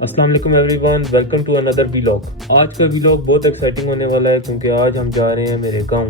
अस्सलाम वालेकुम everyone, welcome to another vlog. आज का व्लॉग बहुत एक्साइटिंग होने वाला है क्योंकि आज हम जा रहे हैं मेरे गांव।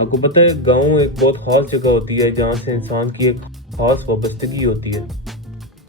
आपको पता है गांव एक बहुत ख़ास जगह होती है जहां से इंसान की एक ख़ास वाबस्तगी होती है,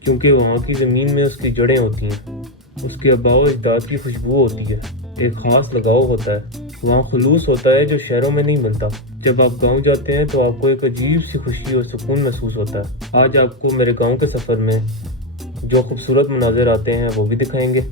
क्योंकि वहां की ज़मीन में उसकी जड़ें होती हैं, उसके आबाओ अजदाद की खुशबू होती है, एक ख़ास लगाव होता है, वहाँ खुलूस होता है जो शहरों में नहीं मिलता। जब आप गांव जाते हैं तो आपको एक अजीब सी खुशी और सुकून महसूस होता है। आज आपको मेरे गांव के सफ़र में जो खूबसूरत मनाज़र आते हैं वो भी दिखाएंगे।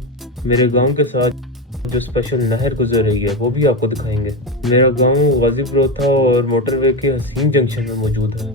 मेरे गांव के साथ जो स्पेशल नहर गुजर रही है वो भी आपको दिखाएंगे। मेरा गांव गाजीपुर और मोटरवे के हसीन जंक्शन में मौजूद है।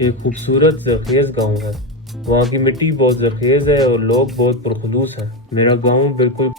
एक खूबसूरत ज़रखेज़ गांव है, वहाँ की मिट्टी बहुत ज़रखेज़ है और लोग बहुत पुरखलूस हैं। मेरा गांव बिल्कुल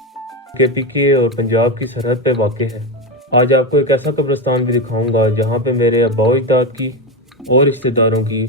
KPK और पंजाब की सरहद पे वाक़ है। आज आपको एक ऐसा कब्रिस्तान भी दिखाऊंगा जहाँ पे मेरे आबाओ अजदाद की और रिश्तेदारों की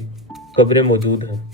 कब्रें मौजूद हैं।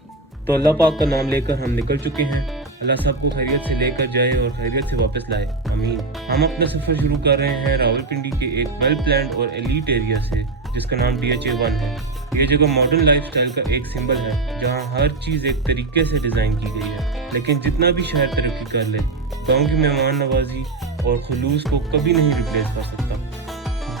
तो अल्लाह पाक का नाम लेकर हम निकल चुके हैं। अल्लाह सबको खैरियत से लेकर जाए और खैरियत से वापस लाए, आमीन। हम अपना सफ़र शुरू कर रहे हैं रावलपिंडी के एक वेल प्लान्ड और एलीट एरिया से जिसका नाम DHA 1 है। ये जगह मॉडर्न लाइफस्टाइल का एक सिंबल है जहाँ हर चीज़ एक तरीके से डिज़ाइन की गई है। लेकिन जितना भी शहर तरक्की कर ले, गाँव की मेहमान नवाजी और खुलूस को कभी नहीं रिप्लेस कर सकता।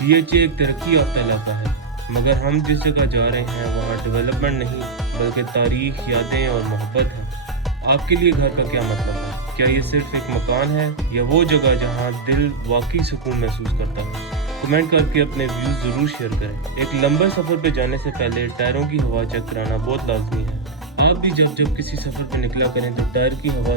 DHA एक तरक्की याफ्ता इलाका है, मगर हम जिस जगह जा रहे हैं वहाँ डेवलपमेंट नहीं बल्कि तारीख, यादें और मोहब्बत है। आपके लिए घर का क्या मतलब है? क्या ये सिर्फ एक मकान है या वो जगह जहाँ दिल वाकई सुकून महसूस करता है? कमेंट करके अपने व्यूज़ ज़रूर शेयर करें। एक लंबे सफ़र पे जाने से पहले टायरों की हवा चेक कराना बहुत लाजमी है। आप भी जब किसी सफ़र पे निकला करें तो टायर की हवा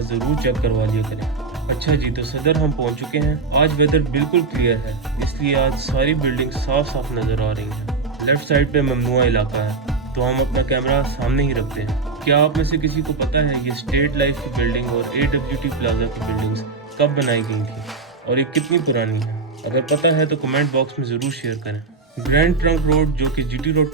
ज़रूर चेक करवा लिया करें। अच्छा जी, तो सदर हम पहुंच चुके हैं। आज वेदर बिल्कुल क्लियर है, इसलिए आज सारी बिल्डिंग साफ साफ नज़र आ रही हैं। लेफ्ट साइड पे ममनुआ इलाका है, तो हम अपना कैमरा सामने ही रखते हैं। क्या आप में से किसी को पता है ये स्टेट लाइफ की बिल्डिंग और AWT प्लाजा की बिल्डिंग्स कब बनाई गई थी और ये कितनी पुरानी है? अगर पता है तो कमेंट बॉक्स में ज़रूर शेयर करें। ग्रैंड ट्रंक रोड जो कि GT रोड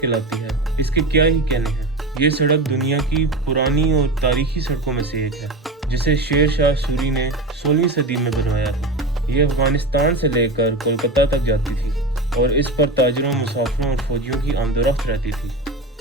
कहलाती है, इसके क्या ही कहने हैं। ये सड़क दुनिया की पुरानी और तारीखी सड़कों में से एक है, जिसे शेर शाह सूरी ने 16वीं सदी में बनवाया था। ये अफगानिस्तान से लेकर कोलकाता तक जाती थी और इस पर ताजरों, मुसाफिरों और फौजियों की आमदोरफ्त रहती थी।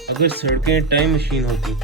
अगर सड़कें टाइम मशीन होती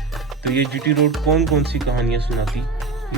तो ये GT रोड कौन कौन सी कहानियाँ सुनाती,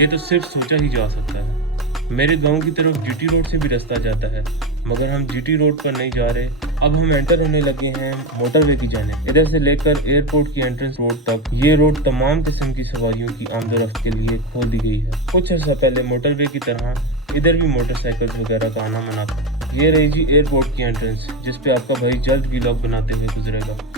ये तो सिर्फ सोचा ही जा सकता है। मेरे गांव की तरफ GT रोड से भी रास्ता जाता है, मगर हम GT रोड पर नहीं जा रहे। अब हम एंटर होने लगे हैं मोटरवे की जानिब। इधर से लेकर एयरपोर्ट की एंट्रेंस रोड तक ये रोड तमाम किस्म की सवारियों की आमदोरफ्त के लिए खोल दी गई है। कुछ अर्सा पहले मोटरवे की तरह इधर भी मोटरसाइकिल वगैरह का आना मना था। ये रही जी एयरपोर्ट की एंट्रेंस, जिस पे आपका भाई जल्द व्लॉग बनाते हुए गुजरेगा।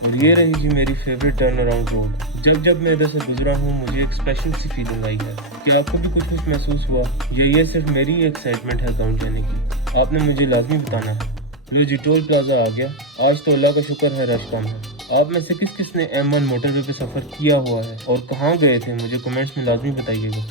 और ये रही जी मेरी फेवरेट टर्न अराउंड रोड। जब मैं इधर से गुजरा हूँ मुझे एक स्पेशल सी फीलिंग आई है। क्या आपको भी कुछ महसूस हुआ? ये सिर्फ मेरी एक्साइटमेंट है गाँव जाने की? आपने मुझे लाजमी बताना है। लो जी, टोल प्लाजा आ गया। आज तो अल्लाह का शुक्र है रश कम है। आप में से किस ने M1 मोटरवे पे सफ़र किया हुआ है और कहाँ गए थे मुझे कमेंट्स में लाजमी बताइएगा।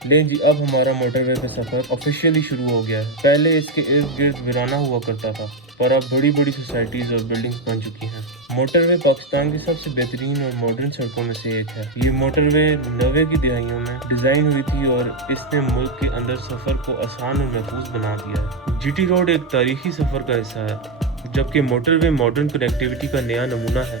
लें जी, अब हमारा मोटरवे पे सफ़र ऑफिशियली शुरू हो गया है। पहले इसके इर्द गिर्द वीराना हुआ करता था, पर अब बड़ी बड़ी सोसाइटीज़ और बिल्डिंग्स बन चुकी हैं। मोटरवे पाकिस्तान की सबसे बेहतरीन और मॉडर्न सड़कों में से एक है। ये मोटरवे 90 की दहाइयों में डिज़ाइन हुई थी और इसने मुल्क के अंदर सफ़र को आसान और महफूज बना दिया है। GT रोड एक तारीखी सफ़र का हिस्सा है, जबकि मोटरवे मॉडर्न कनेक्टिविटी का नया नमूना है।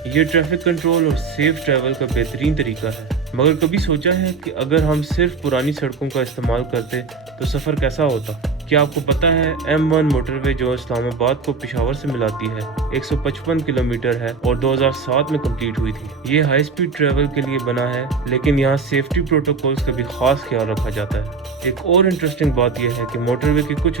ये ट्रैफिक कंट्रोल और सेफ ट्रैवल का बेहतरीन तरीका है। मगर कभी सोचा है कि अगर हम सिर्फ पुरानी सड़कों का इस्तेमाल करते तो सफ़र कैसा होता? क्या आपको पता है M1 मोटरवे जो इस्लामाबाद को पेशावर से मिलाती है 155 किलोमीटर है और 2007 में कंप्लीट हुई थी। ये हाई स्पीड ट्रैवल के लिए बना है, लेकिन यहाँ सेफ्टी प्रोटोकॉल्स का भी खास ख्याल रखा जाता है। एक और इंटरेस्टिंग बात यह है कि मोटरवे के कुछ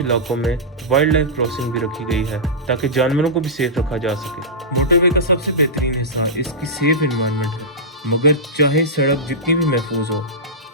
इलाकों में वाइल्ड लाइफ क्रॉसिंग भी रखी गई है ताकि जानवरों को भी सेफ रखा जा सके। मोटरवे का सबसे बेहतरीन हिस्सा इसकी सेफ एनवायरनमेंट है, मगर चाहे सड़क जितनी भी महफूज हो,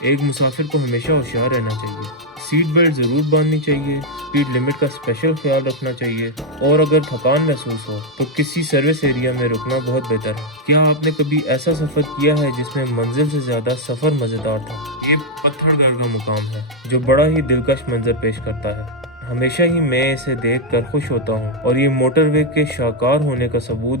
एक मुसाफिर को हमेशा होशियार रहना चाहिए। सीट बेल्ट ज़रूर बांधनी चाहिए, स्पीड लिमिट का स्पेशल ख्याल रखना चाहिए और अगर थकान महसूस हो तो किसी सर्विस एरिया में रुकना बहुत बेहतर है। क्या आपने कभी ऐसा सफ़र किया है जिसमें मंजिल से ज़्यादा सफ़र मज़ेदार था? ये पत्थरगढ़ का मुकाम है जो बड़ा ही दिलकश मंजर पेश करता है। हमेशा ही मैं इसे देखकर खुश होता हूँ और ये मोटरवे के शाहकार होने का सबूत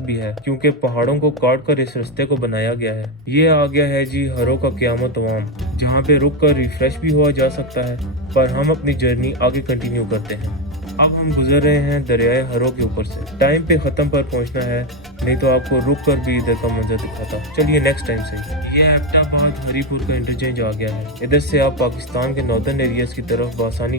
भी है, क्योंकि पहाड़ों को काट कर इस रास्ते को बनाया गया है। ये आ गया है जी हरों का क़यामत तमाम, जहाँ पे रुक कर रिफ्रेश भी हुआ जा सकता है, पर हम अपनी जर्नी आगे कंटिन्यू करते हैं। اب हम गुजर रहे हैं दरियाए हरों के ऊपर से। टाइम पे ख़त्म पर पहुंचना है, नहीं तो आपको रुक कर भी इधर का मंजर दिखाता। चलिए नेक्स्ट टाइम से। ये एबटाबाद हरीपुर का इंटरचेंज आ गया है। इधर से आप पाकिस्तान के नॉर्दर्न एरियाज़ की तरफ बआसानी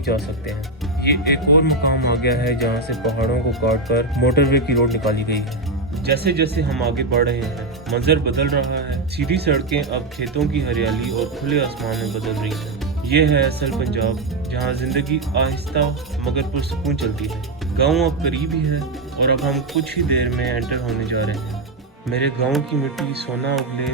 जा सकते हैं। ये एक और मुकाम आ गया है जहाँ से पहाड़ों को काट कर मोटरवे की रोड निकाली गई है। जैसे जैसे हम आगे बढ़ रहे हैं मंजर बदल रहा है। सीधी सड़कें अब खेतों की हरियाली और खुले आसमान में बदल रही हैं। ये है असल पंजाब, जहाँ ज़िंदगी आहिस्ता मगर पुरसुकून चलती है। गांव अब करीब ही है और अब हम कुछ ही देर में एंटर होने जा रहे हैं। मेरे गांव की मिट्टी सोना उगले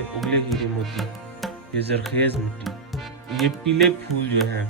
उगले हीरे मोती, ये जरखेज़ मिट्टी। ये पीले फूल जो हैं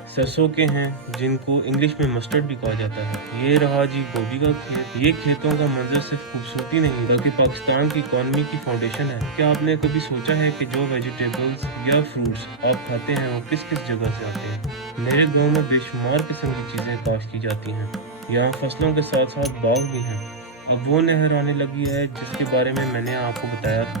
सरसों के हैं, जिनको इंग्लिश में मस्टर्ड भी कहा जाता है। ये रहा जी गोभी का खेत। ये खेतों का मंजर सिर्फ खूबसूरती नहीं बल्कि पाकिस्तान की इकॉनमी की फाउंडेशन है। क्या आपने कभी सोचा है कि जो वेजिटेबल्स या फ्रूट्स आप खाते हैं वो किस किस जगह से आते हैं? मेरे गांव में बेशुमार किस्म की चीज़ें काश्त की जाती हैं। यहाँ फसलों के साथ साथ बाग भी हैं। अब वो नहर आने लगी है जिसके बारे में मैंने आपको बताया था।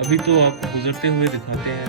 अभी तो आपको गुजरते हुए दिखाते हैं,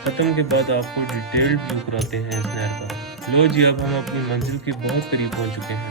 ख़त्म के बाद आपको डिटेल्ड व्यू कराते हैं इस नहर का। लो जी, अब हम अपनी मंजिल के बहुत करीब पहुंच चुके हैं।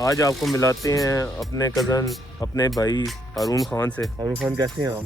आज आपको मिलाते हैं अपने कज़न, अपने भाई हारून खान से। हारून खान कैसे हैं आप?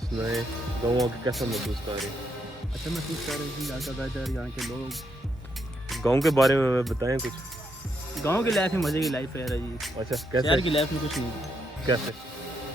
सुनाए गाँव आके कैसा महसूस कर रहे हैं? अच्छा महसूस कर रहे हैं। यहाँ का वेदर, यहाँ के लोग। गाँव के बारे में बताएं कुछ। गांव की लाइफ में मज़े की लाइफ है जी। अच्छा कैसे? शहर की लाइफ में कुछ नहीं। कैसे?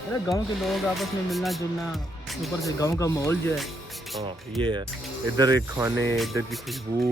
अरे गांव के लोग आपस में मिलना जुलना, ऊपर से गांव का माहौल जो है। हाँ ये है, इधर एक खाने, इधर की खुशबू,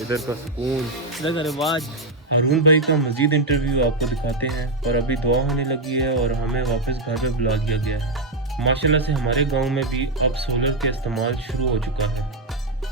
इधर का सुकून, इधर का रिवाज। हारून भाई का मजीद इंटरव्यू आपको दिखाते हैं, पर अभी दुआ होने लगी है और हमें वापस घर पे बुला दिया गया है। माशाल्लाह से हमारे गांव में भी अब सोलर का इस्तेमाल शुरू हो चुका है।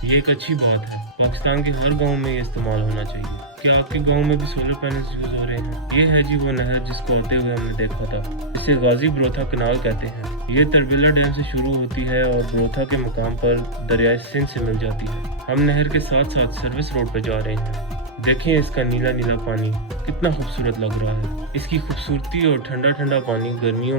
ये एक अच्छी बात है। पाकिस्तान के हर गांव में ये इस्तेमाल होना चाहिए। क्या आपके गांव में भी सोलर पैनल्स यूज़ हो रहे हैं? ये है जी वो नहर जिसको आते हुए हमने देखा था। इसे गाजी बरोथा कनाल कहते हैं। ये तरबिला डैम से शुरू होती है और बरोथा के मुकाम पर दरियाए सिंध से मिल जाती है। हम नहर के साथ साथ सर्विस रोड पर जा रहे हैं। देखें इसका नीला नीला पानी कितना खूबसूरत लग रहा है। इसकी खूबसूरती और ठंडा ठंडा पानी गर्मियों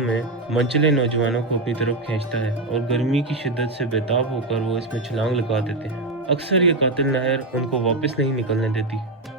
में मनचले नौजवानों को अपनी तरफ खींचता है और गर्मी की शिद्दत से बेताब होकर वो इसमें छलांग लगा देते हैं। अक्सर ये कातिल नहर उनको वापस नहीं निकलने देती।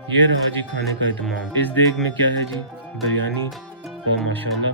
ये रहा जी खाने का इत्मीनान। इस देग में क्या है जी? बिरयानी और माशाल्लाह।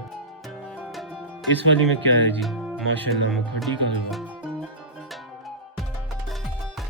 इस वाली में क्या है जी? माशाल्लाह मखटी का हलवा।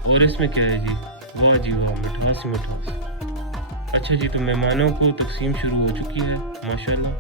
और इसमें क्या है जी? वाह जी वाह, मिठास ही मिठास। अच्छा जी, तो मेहमानों को तकसीम शुरू हो चुकी है माशाल्लाह।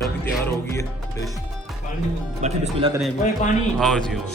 अभी तैयार हो गई है डिश। बैठे बिस्मिल्लाह करें अभी। पानी। हाँ जी हाँ।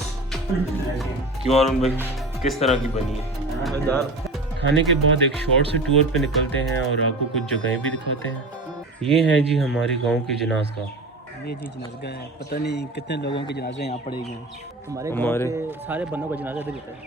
क्यों अरुण भाई, किस तरह की बनी है? खाने के बाद एक शॉर्ट से टूर पे निकलते हैं और आपको कुछ जगहें भी दिखाते हैं। ये है जी हमारे गांव की जनाज़गाह। ये जी जनाज़गाह है। पता नहीं कितने लोगों के जनाजे यहाँ पड़े गए हैं। हमारे के सारे बन्नों का जनाजा इधर होता है,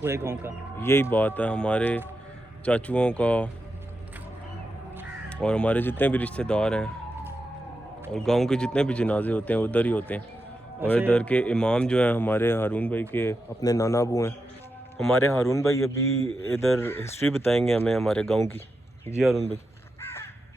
पूरे गांव का। यही बात है, हमारे चाचुओं का और हमारे जितने भी रिश्तेदार हैं और गांव के जितने भी जनाजे होते हैं उधर ही होते हैं। और इधर के इमाम जो हैं हमारे हारून भाई के अपने नाना अबू हैं। हमारे हारून भाई अभी इधर हिस्ट्री बताएंगे हमें हमारे गांव की। जी हारून भाई।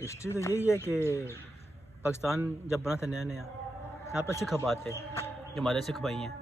हिस्ट्री तो यही है कि पाकिस्तान जब बना था नया नया, यहाँ पर सिख आबाद थे, जो हमारे सिख भाई हैं,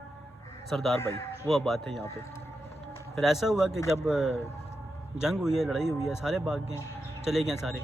सरदार भाई, वो आबाद थे यहाँ पे। फिर ऐसा हुआ कि जब जंग हुई है, लड़ाई हुई है, सारे भाग गए, चले गए सारे।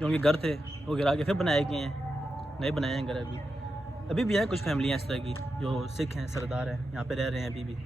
जो उनके घर थे वो गिरा के फिर बनाए गए हैं, नए बनाए हैं घर। अभी भी हैं कुछ फैमिलियाँ इस तरह की जो सिख हैं, सरदार हैं, यहाँ पे रह रहे हैं अभी भी।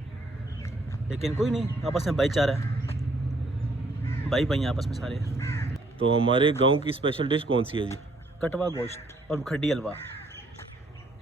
लेकिन कोई नहीं, आपस में भाईचारा है, भाई भाई आपस में सारे। तो हमारे गांव की स्पेशल डिश कौन सी है जी? कटवा गोश्त और खड्डी हलवा।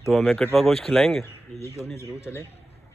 तो हमें कटवा गोश्त खिलाएंगे? जी क्यों नहीं, ज़रूर चले।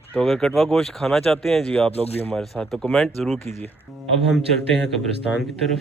तो अगर कटवा गोश्त खाना चाहते हैं जी आप लोग भी हमारे साथ, तो कमेंट ज़रूर कीजिए। अब हम चलते हैं कब्रिस्तान की तरफ।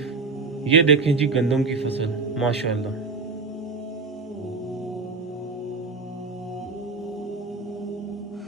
ये देखें जी गंदम की फसल माशाल्लाह।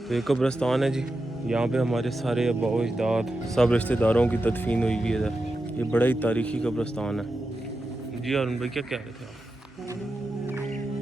तो ये कब्रिस्तान है जी, यहाँ पे हमारे सारे अब्बा अजदाद सब रिश्तेदारों की तदफीन हुई हुई है इधर। ये बड़ा ही तारीखी कब्रिस्तान है। जी अरुण भाई क्या कह रहे थे आप?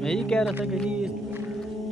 मैं ये कह रहा था कि जी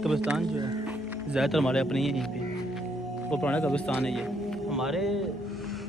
कब्रिस्तान जो है ज़्यादातर हमारे अपने ही यहीं पे, वो पुराना कब्रिस्तान है। ये हमारे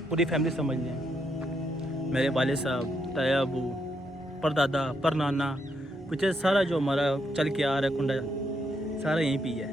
पूरी फैमिली समझ लें, मेरे वाले साहब, ताया अबू, परदादा, परनाना, पीछे सारा जो हमारा चल के आ रहा है कुंडा, सारा यहीं पे है।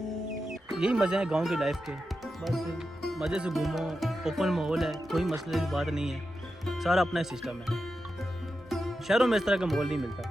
यही मज़े हैं गांव की लाइफ के। बस मज़े से घूमो, ओपन माहौल है, कोई मसले की बात नहीं है। سارا اپنا سسٹم ہے. شہروں میں اس طرح کا ماحول نہیں ملتا,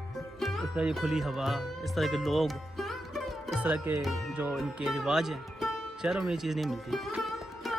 اس طرح کی کھلی ہوا, اس طرح کے لوگ, اس طرح کے جو ان کے رواج ہیں, شہروں میں یہ چیز نہیں ملتی.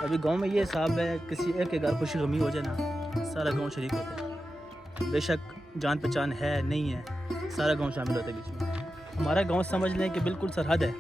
ابھی گاؤں میں یہ حساب ہے, کسی ایک کے گھر خوشی غمی ہو جائے نا, سارا گاؤں شریک ہوتا ہے. بے شک جان پہچان ہے نہیں ہے, سارا گاؤں شامل ہوتا ہے بیچ میں. ہمارا گاؤں سمجھ لیں کہ بالکل سرحد ہے.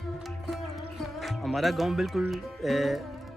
ہمارا گاؤں بالکل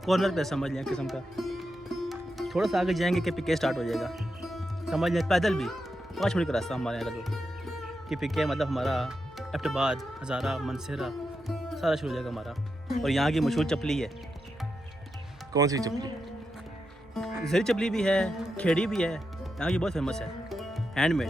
کارنر پہ سمجھ لیں قسم کا. تھوڑا سا آگے جائیں گے کہ پی کے اسٹارٹ ہو جائے گا. سمجھ لیں پیدل بھی 5 منٹ کا راستہ ہمارے یہاں کا. تو کہ پی کے مطلب ہمارا ایبٹ آباد, ہزارہ, منصیرہ سارا شروع ہو جائے گا ہمارا. اور یہاں کی مشہور چپلی ہے. کون سی چپلی؟ زری چپلی بھی ہے, کھیڑی بھی ہے, یہاں کی بہت فیمس ہے, ہینڈ میڈ.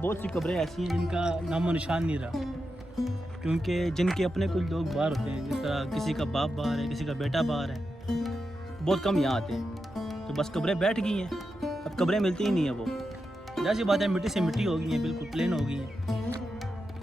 بہت سی قبریں ایسی ہیں جن کا نام و نشان نہیں رہا, کیونکہ جن کے اپنے کچھ لوگ باہر ہوتے ہیں. جس طرح کسی کا باپ باہر ہے, کسی کا بیٹا باہر ہے, بہت کم یہاں آتے ہیں. تو بس قبریں بیٹھ گئی ہیں, اب قبریں ملتی ہی نہیں ہیں. وہ جیسی بات ہے, مٹی سے مٹی ہو گئی ہیں, بالکل پلین ہو گئی ہیں,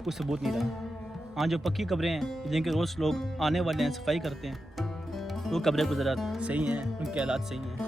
کچھ ثبوت نہیں رہا. ہاں جو پکی قبریں ہیں جن کے روز لوگ آنے والے ہیں, صفائی کرتے ہیں, وہ قبریں گزرات صحیح ہیں, ان کے حالات صحیح ہیں.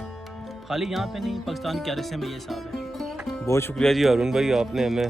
خالی یہاں پہ نہیں, پاکستان کے عرصے میں یہ حساب ہے. بہت شکریہ جی ہارون بھائی, آپ نے ہمیں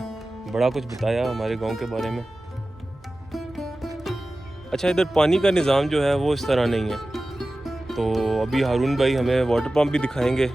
بڑا کچھ بتایا ہمارے گاؤں کے بارے میں. اچھا, ادھر پانی کا نظام جو ہے وہ اس طرح نہیں ہے, تو ابھی ہارون بھائی ہمیں واٹر پمپ بھی دکھائیں گے,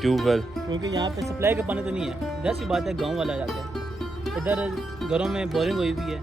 ٹیوب ویل. کیونکہ یہاں پہ سپلائی کا پانی تو نہیں ہے. جیسی بات ہے گاؤں والا جاتا ہے, ادھر گھروں میں بورنگ ہوئی ہوئی ہے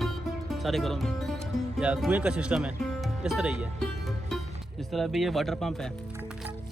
سارے گھروں میں, یا کنویں کا سسٹم ہے, اس طرح ہی ہے. جس طرح ابھی یہ واٹر پمپ ہے,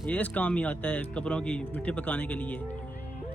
یہ اس کام ہی آتا ہے قبروں کی مٹی پکانے کے لیے,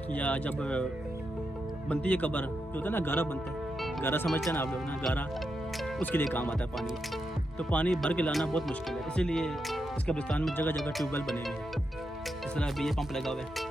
یا جب بنتی ہے قبر, جو ہوتا ہے نا گارا بنتا ہے, گارا سمجھتے ہیں نا آپ لوگ نا, گارا اس کے لیے کام آتا ہے پانی. تو پانی بھر کے لانا بہت مشکل ہے, اسی لیے اس قبرستان میں جگہ جگہ ٹیوب ویل بنے ہوئے ہیں. اس طرح ابھی یہ پمپ لگا ہوا ہے.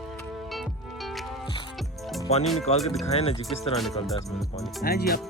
پانی نکال کے دکھائیں نا جی, کس طرح نکلتا ہے اس میں سے پانی. ہیں جی آپ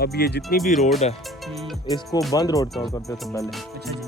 اب یہ جتنی بھی روڈ ہے اس کو بند روڈ کہا کرتے تھے پہلے. اچھا جی,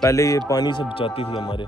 پہلے یہ پانی سے بچاتی تھی ہمارے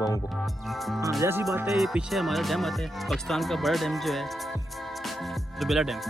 گاؤں کو. ہاں جیسی بات ہے, یہ پیچھے ہمارا ڈیم آتا ہے, پاکستان کا بڑا ڈیم جو ہے دوبیلا ڈیم,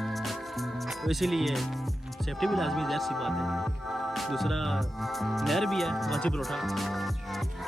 تو اسی لیے سیفٹی بھی لازمی, ظاہر سی بات ہے. دوسرا نہر بھی ہے غازی پروٹھا,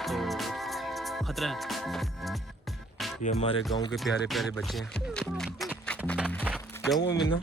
تو خطرہ ہے. یہ ہمارے گاؤں کے پیارے پیارے بچے ہیں. کیا ہوا مینا؟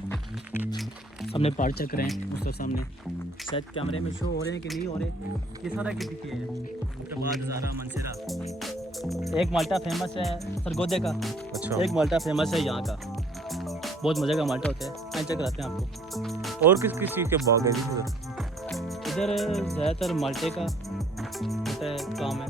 ہم نے پہاڑ چک رہے ہیں مصطفیٰ سامنے, شاید کیمرے میں شو ہو رہے ہیں کہ نہیں ہو رہے. یہ سارا کی دکھے ہے, بعد ہزارہ, منصیرہ. ایک مالٹا فیمس ہے سرگودے کا, اچھا, ایک مالٹا فیمس ہے یہاں کا, بہت مزے کا مالٹا ہوتا ہے. میں چیک کراتے ہیں آپ کو. اور کس کس چیز کے باغ ہیں ادھر زیادہ تر مالٹے کا ہوتا ہے کام ہے,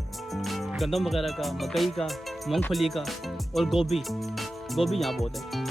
گندم وغیرہ کا, مکئی کا, مونگ پھلی کا, اور گوبھی یہاں بہت ہے.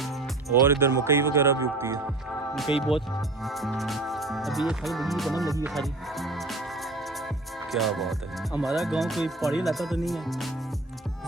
اور ادھر مکئی وغیرہ بھی اگتی ہے. مکئی بہت, ابھی یہ کھائی لگی ہے, گندم لگی ہے ساری. کیا بات ہے. ہمارا گاؤں کوئی پہاڑی علاقہ تو نہیں ہے,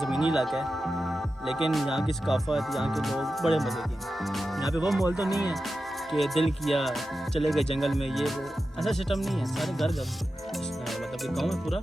زمینی علاقہ ہے, لیکن یہاں کی ثقافت, یہاں کے لوگ بڑے مزے کے ہیں. یہاں پہ وہ ماحول تو نہیں ہے کہ دل کیا چلے گئے جنگل میں, یہ وہ ایسا سسٹم نہیں ہے. سارے گھر مطلب کہ گاؤں میں پورا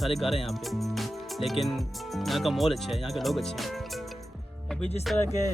سارے گھر ہیں یہاں پہ, لیکن یہاں کا ماحول اچھا ہے, یہاں کے لوگ اچھے ہیں. ابھی جس طرح کے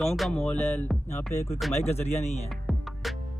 گاؤں کا ماحول ہے, یہاں پہ کوئی کمائی کا ذریعہ نہیں ہے,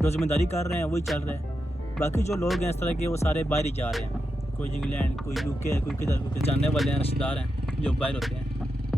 جو ذمہ داری کر رہے ہیں وہی چل رہے ہیں. باقی جو لوگ ہیں اس طرح کے وہ سارے باہر ہی جا رہے ہیں, کوئی انگلینڈ, کوئی یو کے, کوئی کدھر جاننے والے ہیں, رشتہ دار ہیں جو باہر ہوتے ہیں.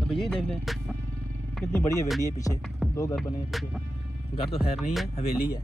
اب یہی دیکھ لیں کتنی بڑی حویلی ہے پیچھے, 2 گھر بنے ہیں پیچھے. گھر تو خیر نہیں ہے, حویلی ہے.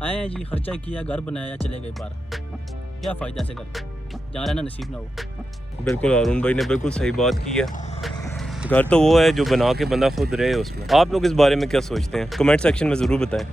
آئے ہیں جی, خرچہ کیا, گھر بنایا, چلے گئے باہر. کیا فائدہ سے گھر جہاں رہنا نصیب نہ ہو. بالکل, ہارون بھائی نے بالکل صحیح بات کی ہے. گھر تو وہ ہے جو بنا کے بندہ خود رہے اس میں. آپ لوگ اس بارے میں کیا سوچتے ہیں, کمنٹ سیکشن میں ضرور بتائیں.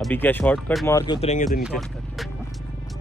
ابھی کیا شارٹ کٹ مار کے اتریں گے ادھر نیچے؟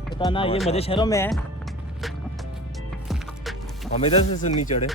پتا نا, یہ مدے شہروں میں ہے, ہم ادھر سے سننی چڑھے,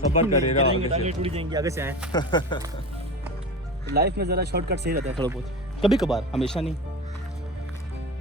صبر کرے رہا, ٹوٹ جائیں گے آگے سے آئے. لائف میں ذرا شارٹ کٹ صحیح رہتا ہے تھوڑا بہت, کبھی کبھار, ہمیشہ نہیں.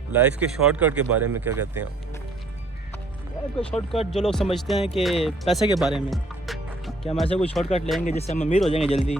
لائف کے شارٹ کٹ کے بارے میں کیا کہتے ہیں آپ؟ لائف کا شارٹ کٹ جو لوگ سمجھتے ہیں کہ پیسے کے بارے میں, کہ ہم ایسا کوئی شارٹ کٹ لیں گے جس سے ہم امیر ہو جائیں گے جلدی,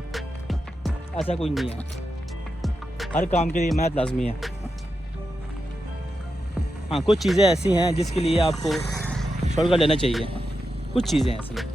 ایسا کوئی نہیں ہے. ہر کام کے لیے محنت لازمی ہے. ہاں کچھ چیزیں ایسی ہیں جس کے لیے آپ کو شارٹ کٹ لینا چاہیے, کچھ چیزیں ایسی ہیں.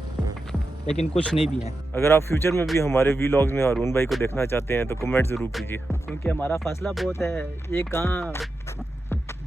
لیکن کچھ نہیں بھی ہیں. اگر آپ فیوچر میں بھی ہمارے ویلاگز میں ہارون بھائی کو دیکھنا چاہتے ہیں تو کمنٹ ضرور کیجیے. کیونکہ ہمارا فاصلہ بہت ہے. یہ کہاں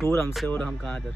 دور ہم سے اور ہم کہاں ادھر.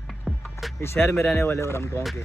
یہ شہر میں رہنے والے اور ہم گاؤں کے.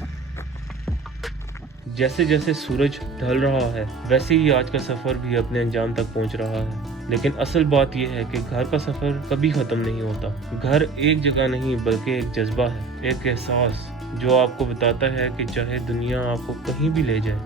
جیسے جیسے سورج ڈھل رہا ہے ویسے ہی آج کا سفر بھی اپنے انجام تک پہنچ رہا ہے. لیکن اصل بات یہ ہے کہ گھر کا سفر کبھی ختم نہیں ہوتا. گھر ایک جگہ نہیں بلکہ ایک جذبہ ہے, ایک احساس جو آپ کو بتاتا ہے کہ چاہے دنیا آپ کو کہیں بھی لے جائے,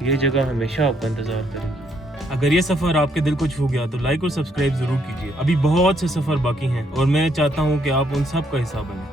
یہ جگہ ہمیشہ آپ کا انتظار کرے گی. اگر یہ سفر آپ کے دل کو چھو گیا تو لائک اور سبسکرائب ضرور کیجیے. ابھی بہت سے سفر باقی ہیں اور میں چاہتا ہوں کہ آپ ان سب کا حصہ بنیں.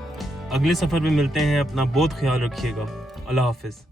اگلے سفر میں ملتے ہیں. اپنا بہت خیال رکھیے گا. اللہ حافظ.